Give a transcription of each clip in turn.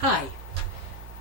Hi.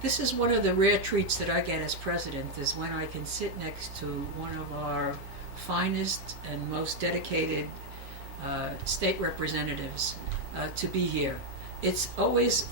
This is one of the rare treats that I get as president, is when I can sit next to one of our finest and most dedicated state representatives to be here. It's always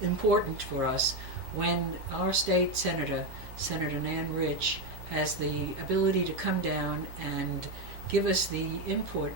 important for us when our state senator, Senator Nan Rich, has the ability to come down and give us the input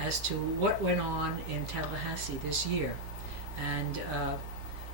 as to what went on in Tallahassee this year. And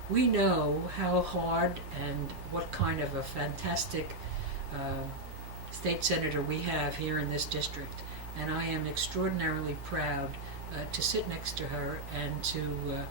we know how hard and what kind of a fantastic state senator we have here in this district. And I am extraordinarily proud to sit next to her and to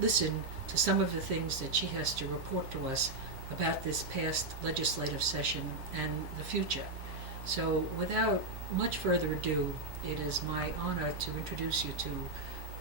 listen to some of the things that she has to report to us about this past legislative session and the future. So without much further ado, it is my honor to introduce you to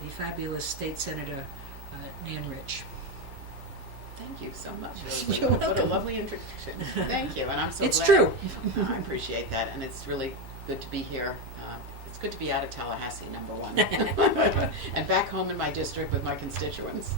the fabulous State Senator Nan Rich. Thank you so much. You're What a welcome. lovely introduction. Thank you, and I'm so It's glad. true. I appreciate that, and it's really good to be here. It's good to be out of Tallahassee, number one, and back home in my district with my constituents.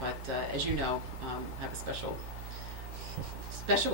But as you know, I have a special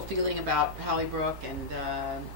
feeling about Hollybrook, and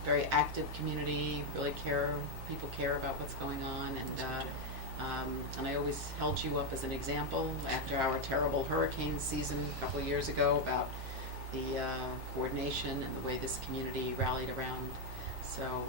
very active community. Really people care about what's going on, and I always held you up as an example after our terrible hurricane season a couple of years ago about the coordination and the way this community rallied around. So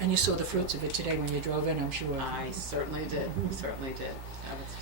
And you saw the fruits of it today when you drove in, I'm sure. I certainly did. Certainly did.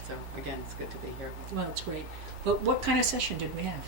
So again, it's good to be here. Well, it's great. But what kind of session did we have?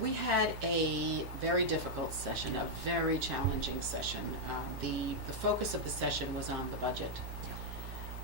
We had a very difficult session, a very challenging session. The focus of the session was on the budget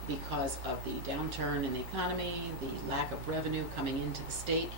because of the downturn in the economy, the lack of revenue coming into the state.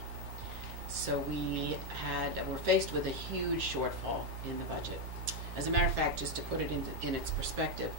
So we're faced with a huge shortfall in the budget. As a matter of fact, just to put it in its perspective,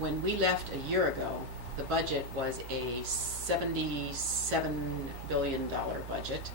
when we left a year ago, the budget was a $77 billion budget,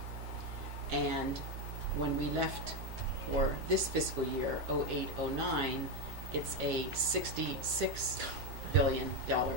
and when we left for this fiscal year, 08-09, it's a $66 billion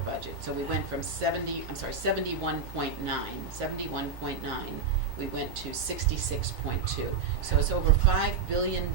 budget. So we went from 71.9, we went to 66.2. So it's over $5 billion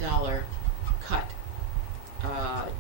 cut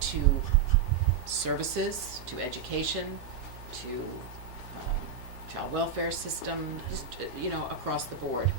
to services, to education, to child welfare system, just, across the board.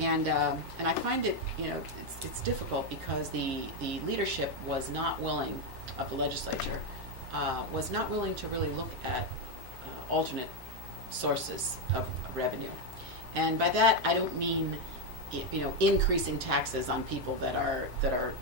And I find it, it's difficult because the leadership was not willing, of the legislature, was not willing to really look at alternate sources of revenue. And by that, I don't mean, increasing taxes on people that are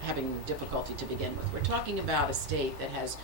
having difficulty to begin with. We're talking about a state that has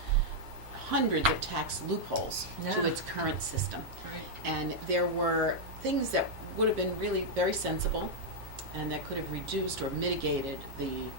hundreds of tax loopholes to its current system. Right. And there were things that would have been really very sensible and that could have reduced or mitigated the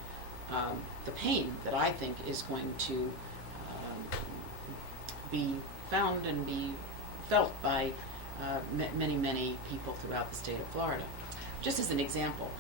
pain that I think is going to be found and be felt by many people throughout the state of Florida. Just as an example,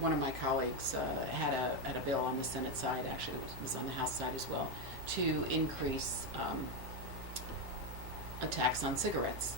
one of my colleagues had a bill on the Senate side, actually it was on the House side as well, to increase a tax on cigarettes.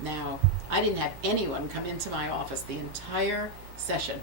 Now, I didn't have anyone come into my office the entire session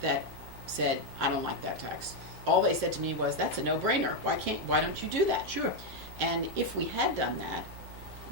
that said, I don't like that tax. All they said to me was, that's a no-brainer. Why don't you do that? Sure. And if we had done that,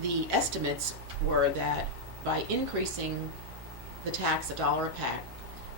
the estimates were that by increasing the tax $1 a pack,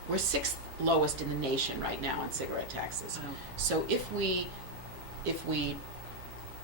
we're 6th lowest in the nation right now on cigarette taxes. Wow. So if we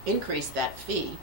increase that fee,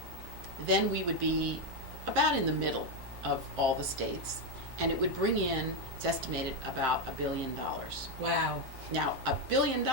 then we would be about in the middle of all the states, and it would bring in, it's estimated, about $1 billion. Wow. Now, $1 billion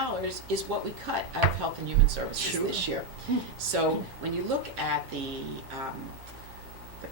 is what we cut out of Health and Human Services this year. So when you look at the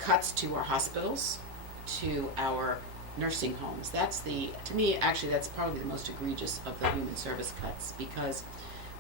cuts to our hospitals, to our nursing homes, to me, actually, that's probably the most egregious of the human service cuts, because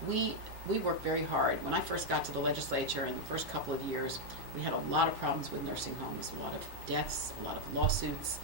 we worked very hard. When I first got to the legislature in the first couple of years, we had a lot of problems with nursing homes, a lot of deaths, a lot of lawsuits,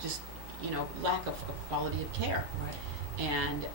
just, lack of quality of care. Right. And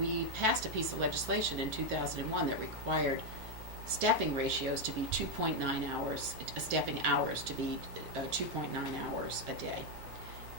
we passed a piece of legislation in 2001 that required staffing ratios to be 2.9 hours, staffing hours to be 2.9 hours a day.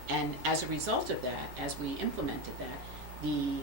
And as a result of that, as we implemented that, the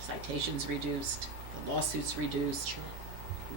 citations reduced, the lawsuits reduced, Sure.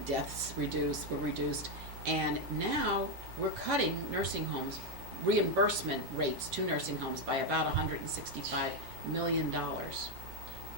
deaths were reduced, and now we're cutting nursing homes reimbursement rates to nursing homes by about $165 million.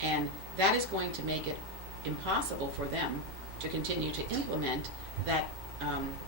And that is going to make it impossible for them to continue to implement that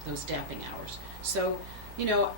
those staffing hours. So, you know,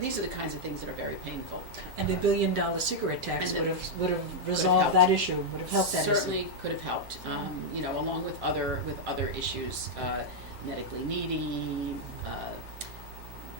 these are the kinds of things that are very painful. And the $1 billion cigarette tax And would have resolved that issue, would have helped that Certainly issue. could have helped, you know, along with other issues, medically needy.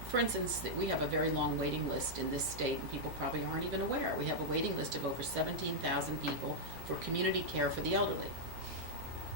For instance, that we have a very long waiting list in this state, and people probably aren't even aware. We have a waiting list of over 17,000 people for community care for the elderly.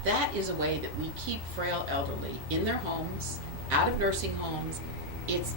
That is a way that we keep frail elderly in their homes, out of nursing homes. It's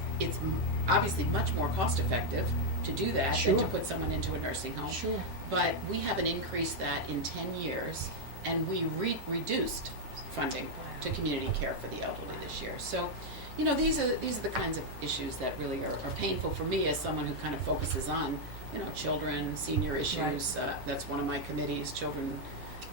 obviously much more cost effective to do that Sure. than to put someone into a nursing home. Sure. But we haven't increased that in 10 years, and we reduced funding Wow. to community care for the elderly this year. So, you know, these are the kinds of issues that really are painful for me as someone who kind of focuses on, you know, children, senior issues. Right. That's one of my committees: children,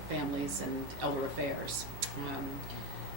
families, and elder affairs.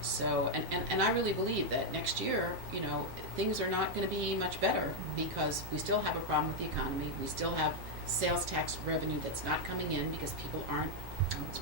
So, and I really believe that next year, you know, things are not going to be much better because we still have a problem with the economy. We still have sales tax revenue that's not coming in because people aren't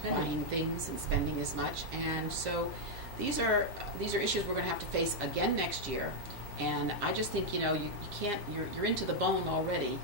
buying things and spending as much. And so these are issues we're going to have to face again next year. And I just think, you know, you can't, you're into the bone already.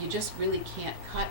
You just really can't cut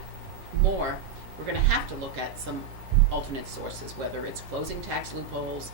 more. We're going to have to look at some alternate sources, whether it's closing tax loopholes,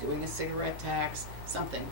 doing a cigarette tax, something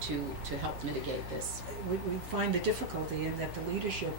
to help mitigate this. We find the difficulty in that the leadership of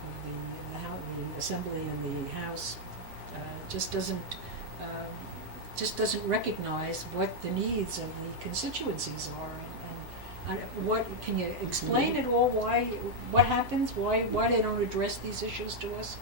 the Assembly and the House just doesn't recognize what the needs of the constituencies are, and what can you explain at all what happens, why they don't address these issues to us?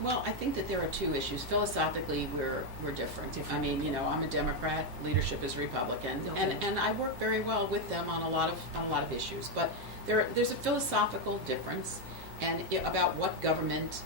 Well, I think that there are two issues. Philosophically, we're different. I mean, you know, I'm a Democrat. Leadership is Republican, Okay. and I work very well with them on a lot of issues. But there's a philosophical difference, and about what government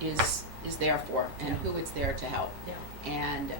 is there for and Yeah. who it's there to help. Yeah. And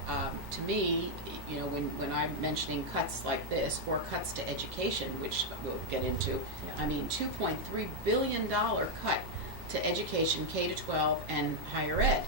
to me, you know, when I'm mentioning cuts like this or cuts to education, which we'll get into, Yeah. I mean, $2.3 billion cut to education, K to 12, and higher ed.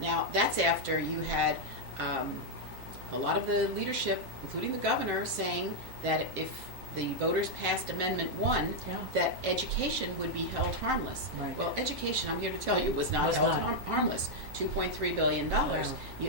Now, that's after you had a lot of the leadership, including the governor, saying that if the voters passed Amendment 1, Yeah. that education would be held harmless. Right. Well, education, I'm here to tell you, was not Was held not. harmless. $2.3 billion. Wow.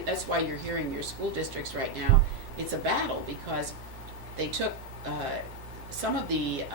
That's why you're hearing your school districts right now. It's a battle because they took some of the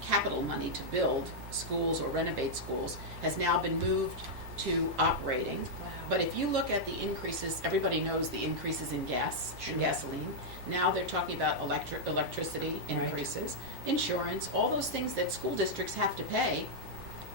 capital money to build schools or renovate schools has now been moved to operating. Wow. But if you look at the increases, everybody knows the increases in gas Sure. and gasoline. Now they're talking about electricity Right. increases, insurance, all those things that school districts have to pay,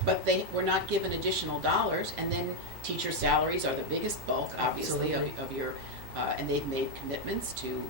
but they were not given additional dollars. And then teacher salaries are the biggest bulk, obviously, Absolutely. of your, and they've made commitments to,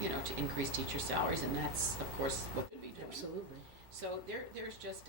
you know, to increase teacher salaries, and that's, of course, what they'll be doing. Absolutely. So there's just